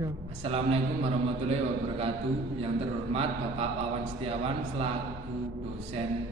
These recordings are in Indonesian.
Ya. Assalamualaikum warahmatullahi wabarakatuh. Yang terhormat Bapak Wawan Setiawan selaku dosen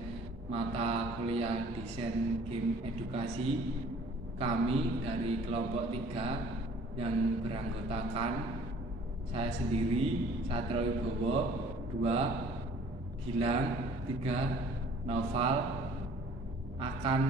mata kuliah desain game edukasi. Kami dari kelompok 3 yang beranggotakan saya sendiri, Satrio Wibowo, 2, Gilang, 3, Noval akan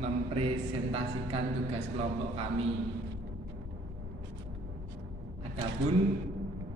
mempresentasikan tugas kelompok kami. Adapun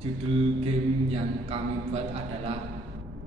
judul game yang kami buat adalah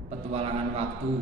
Petualangan Waktu.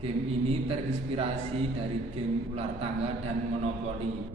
Game ini terinspirasi dari game ular tangga dan monopoli.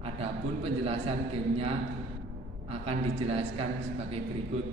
Adapun penjelasan gamenya akan dijelaskan sebagai berikut.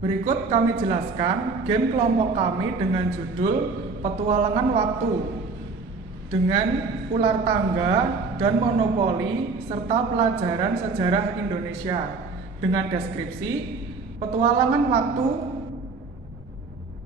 Berikut kami jelaskan game kelompok kami dengan judul Petualangan Waktu dengan ular tangga dan monopoli serta pelajaran sejarah Indonesia dengan deskripsi Petualangan Waktu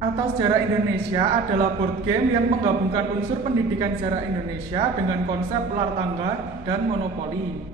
atau sejarah Indonesia adalah board game yang menggabungkan unsur pendidikan sejarah Indonesia dengan konsep ular tangga dan monopoli.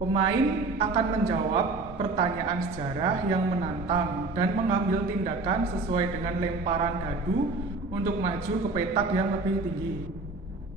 Pemain akan menjawab pertanyaan sejarah yang menantang dan mengambil tindakan sesuai dengan lemparan dadu untuk maju ke petak yang lebih tinggi.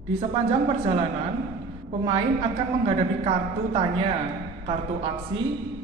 Di sepanjang perjalanan, pemain akan menghadapi kartu tanya, kartu aksi,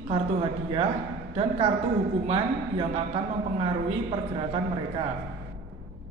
kartu hadiah, dan kartu hukuman yang akan mempengaruhi pergerakan mereka.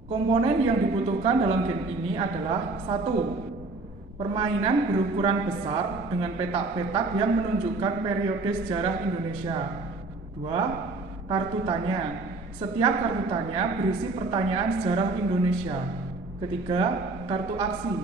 Komponen yang dibutuhkan dalam game ini adalah 1. Permainan berukuran besar dengan petak-petak yang menunjukkan periode sejarah Indonesia. 2. Kartu tanya. Setiap kartu tanya berisi pertanyaan sejarah Indonesia. Ketiga, kartu aksi.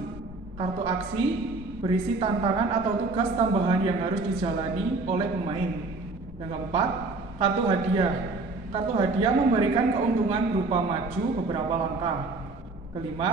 Kartu aksi berisi tantangan atau tugas tambahan yang harus dijalani oleh pemain. Yang keempat, kartu hadiah. Kartu hadiah memberikan keuntungan berupa maju beberapa langkah. Kelima,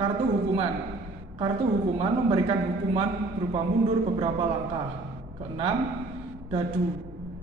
kartu hukuman. Kartu hukuman memberikan hukuman berupa mundur beberapa langkah. Keenam, dadu.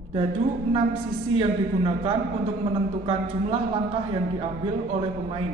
Dadu 6 sisi yang digunakan untuk menentukan jumlah langkah yang diambil oleh pemain.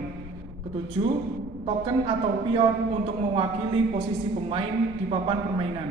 Ketujuh, token atau pion untuk mewakili posisi pemain di papan permainan.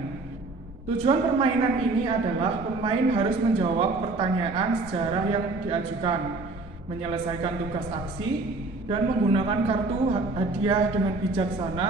Tujuan permainan ini adalah pemain harus menjawab pertanyaan sejarah yang diajukan, menyelesaikan tugas aksi, dan menggunakan kartu hadiah dengan bijaksana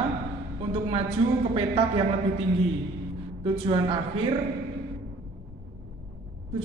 untuk maju ke petak yang lebih tinggi. Tujuan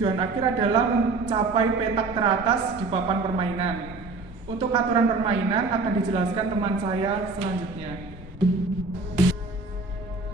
akhir adalah mencapai petak teratas di papan permainan. Untuk aturan permainan akan dijelaskan teman saya selanjutnya.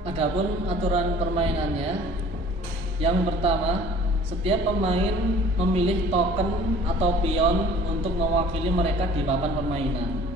Adapun aturan permainannya, yang pertama, setiap pemain memilih token atau pion untuk mewakili mereka di papan permainan.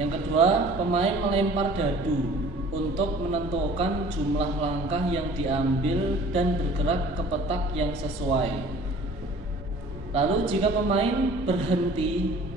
Yang kedua, pemain melempar dadu untuk menentukan jumlah langkah yang diambil dan bergerak ke petak yang sesuai. Lalu jika pemain berhenti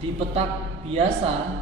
di petak biasa,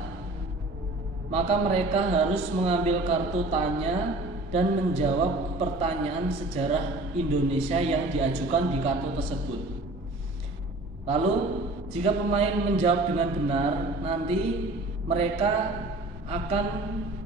maka mereka harus mengambil kartu tanya dan menjawab pertanyaan sejarah Indonesia yang diajukan di kartu tersebut. Lalu jika pemain menjawab dengan benar, nanti mereka akan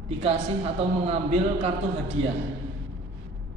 dikasih atau mengambil kartu hadiah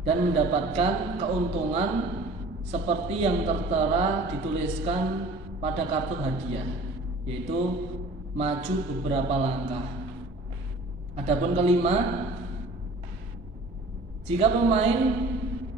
dan mendapatkan keuntungan seperti yang tertera dituliskan pada kartu hadiah, yaitu maju beberapa langkah. Adapun kelima, jika pemain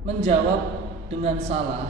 menjawab dengan salah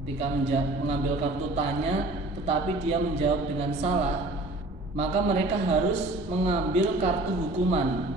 ketika mengambil kartu tanya tetapi dia menjawab dengan salah, maka mereka harus mengambil kartu hukuman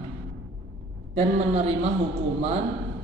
dan menerima hukuman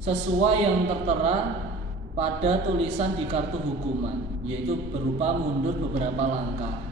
sesuai yang tertera pada tulisan di kartu hukuman, yaitu berupa mundur beberapa langkah.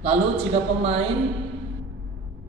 Lalu jika pemain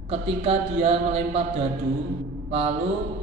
ketika dia melempar dadu, lalu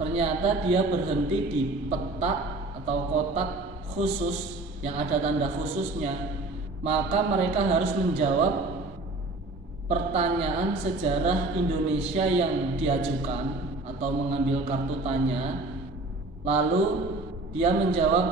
ternyata dia berhenti di petak atau kotak khusus yang ada tanda khususnya, maka mereka harus menjawab pertanyaan sejarah Indonesia yang diajukan atau mengambil kartu tanya. Lalu dia menjawab,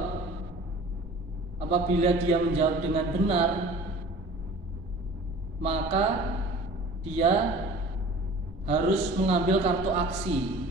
apabila dia menjawab dengan benar, maka dia harus mengambil kartu aksi.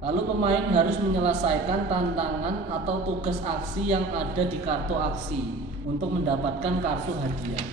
Lalu pemain harus menyelesaikan tantangan atau tugas aksi yang ada di kartu aksi untuk mendapatkan kartu hadiah.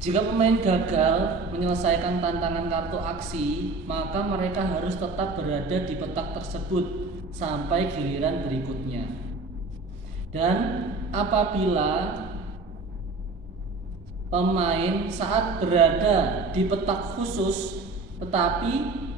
Jika pemain gagal menyelesaikan tantangan kartu aksi, maka mereka harus tetap berada di petak tersebut sampai giliran berikutnya. Dan apabila pemain saat berada di petak khusus tetapi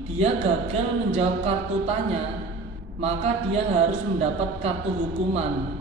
dia gagal menjawab kartu tanya, maka dia harus mendapat kartu hukuman,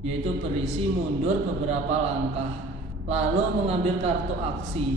yaitu berisi mundur beberapa langkah, lalu mengambil kartu aksi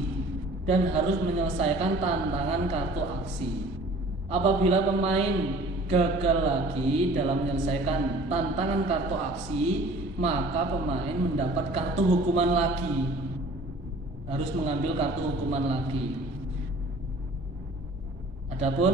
dan harus menyelesaikan tantangan kartu aksi. Apabila pemain gagal lagi dalam menyelesaikan tantangan kartu aksi, maka pemain mendapat kartu hukuman lagi, harus mengambil kartu hukuman lagi. Adapun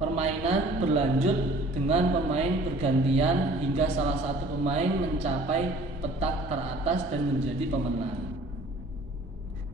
permainan berlanjut dengan pemain bergantian hingga salah satu pemain mencapai petak teratas dan menjadi pemenang.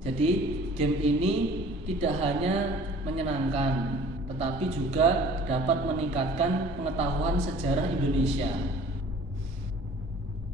Jadi game ini tidak hanya menyenangkan, tetapi juga dapat meningkatkan pengetahuan sejarah Indonesia.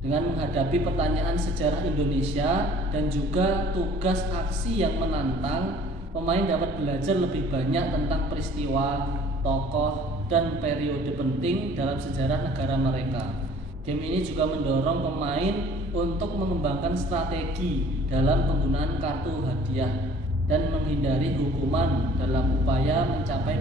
Dengan menghadapi pertanyaan sejarah Indonesia dan juga tugas aksi yang menantang, pemain dapat belajar lebih banyak tentang peristiwa, tokoh, dan periode penting dalam sejarah negara mereka. Game ini juga mendorong pemain untuk mengembangkan strategi dalam penggunaan kartu hadiah dan menghindari hukuman dalam upaya mencapai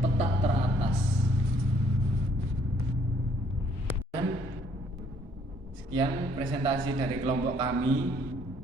petak teratas. Sekian presentasi dari kelompok kami.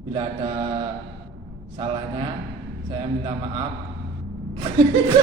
Bila ada salahnya, saya minta maaf.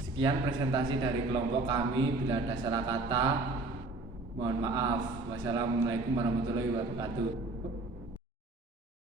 Sekian presentasi dari kelompok kami. Bila ada salah kata, mohon maaf. Wassalamualaikum warahmatullahi wabarakatuh.